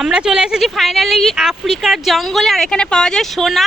আমরা চলে এসেছি ফাইনালি আফ্রিকার জঙ্গলে। আর এখানে পাওয়া যায় সোনা।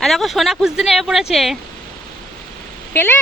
আর দেখো সোনা খুঁজতে নেমে পড়েছে। পেলে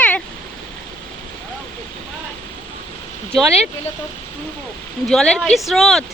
জলের কি স্রোত।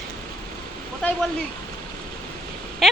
কোথায় বললি?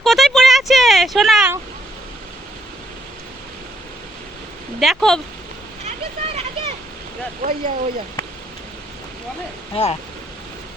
কোথায় পড়ে আছে সোনা? দেখো হ্যাঁ,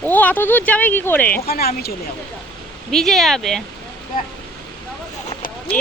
ও অত দূর যাবে কি করে? ওখানে আমি চলে যাবো। ভিজে যাবে।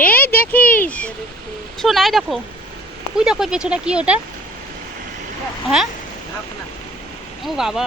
এই দেখিস সোনাই, দেখো ওই দেখো পেছনে কি ওটা? হ্যাঁ ও বাবা,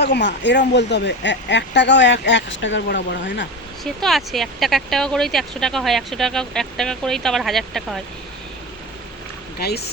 দেখো মা, এরকম বলতে হবে 1 টাকাও 1 টাকার বরাবর হয় না। সে তো আছে, 1 টাকা 1 টাকা করেই তো 100 টাকা হয়, 100 টাকা 1 টাকা করেই তো আবার 1000 টাকা হয়। গাইস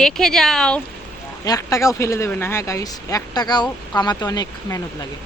দেখে যাও। 1 টাকাও ফেলে দেবে না। হ্যাঁ গাইস, 1 টাকাও কামাতে অনেক মেহনত লাগে।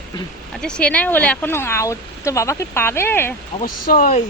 আচ্ছা সে নাই হলে এখনো ওর তো বাবাকে পাবে অবশ্যই।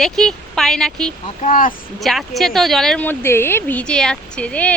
দেখি পায় নাকি। আকাশ যাচ্ছে তো জলের মধ্যে, ভিজে যাচ্ছে রে।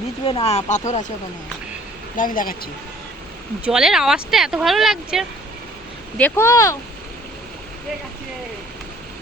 ভিজবে না, পাথর আছে ওখানে, আমি দেখাচ্ছি। জলের আওয়াজটা এত ভালো লাগছে, দেখো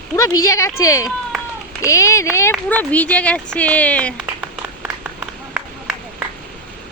পুরো ভিজে গেছে। এ রে পুরো ভিজে গেছে।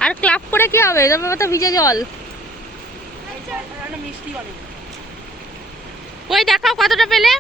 আর ক্লাব করে কি হবে, তো ভিজে জল। মিষ্টি অনেক। ওই দেখাও কতটা পেলে।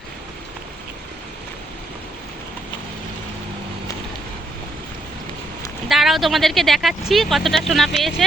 দাঁড়াও তোমাদেরকে দেখাচ্ছি কতটা সোনা পেয়েছে।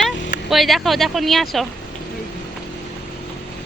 ওই দেখো দেখো, নিয়ে আসো।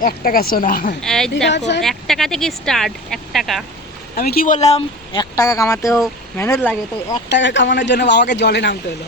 1 টাকা সোনা। এই দেখো 1 টাকা থেকে স্টার্ট। 1 টাকা। আমি কি বললাম, 1 টাকা কামাতেও মেহনত লাগে, তো 1 টাকা কামানোর জন্য বাবাকে জলে নামতে হলো।